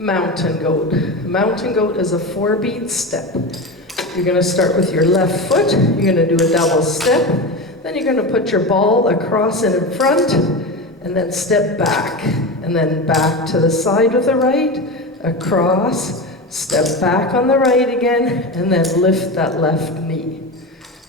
Mountain goat. Mountain goat is a 4-beat step. You're going to start with your left foot. You're going to do a double step. Then you're going to put your ball across and in front, and then step back. And then back to the side with the right, across, step back on the right again, and then lift that left knee.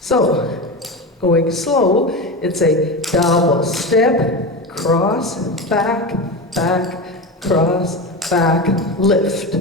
So, going slow, it's a double step, cross, back, back, cross, back, lift.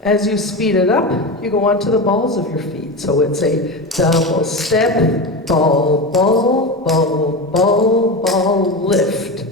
As you speed it up, you go onto the balls of your feet. So it's a double step, ball, ball, ball, ball, ball, lift.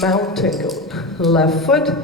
Mountain goat. Left foot,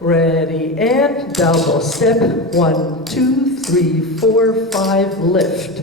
ready, and double step. 1, 2, 3, 4, 5, lift.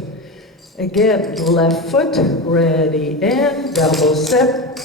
Again, left foot, ready, and double step.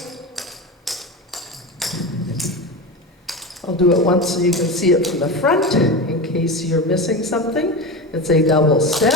I'll do it once so you can see it from the front, in case you're missing something. It's a double step,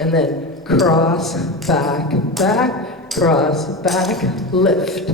and then cross, back, back, cross, back, lift.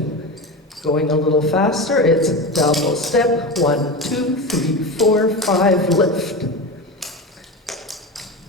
Going a little faster, it's double step, 1, 2, 3, 4, 5, lift.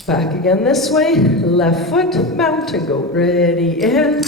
Back again this way, left foot, mountain goat, ready, and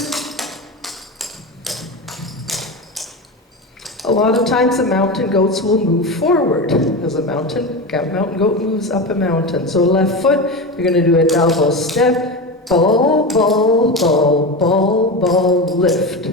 a lot of times the mountain goats will move forward as a mountain goat moves up a mountain. So left foot, you're going to do a double step, ball, ball, ball, ball, ball, lift.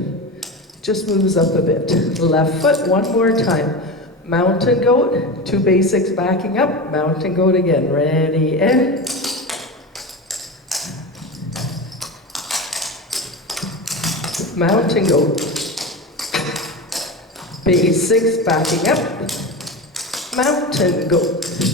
Just moves up a bit. Left foot, one more time. Mountain goat, 2 basics backing up, mountain goat again. Ready, and mountain goat. Basics backing up, mountain goat.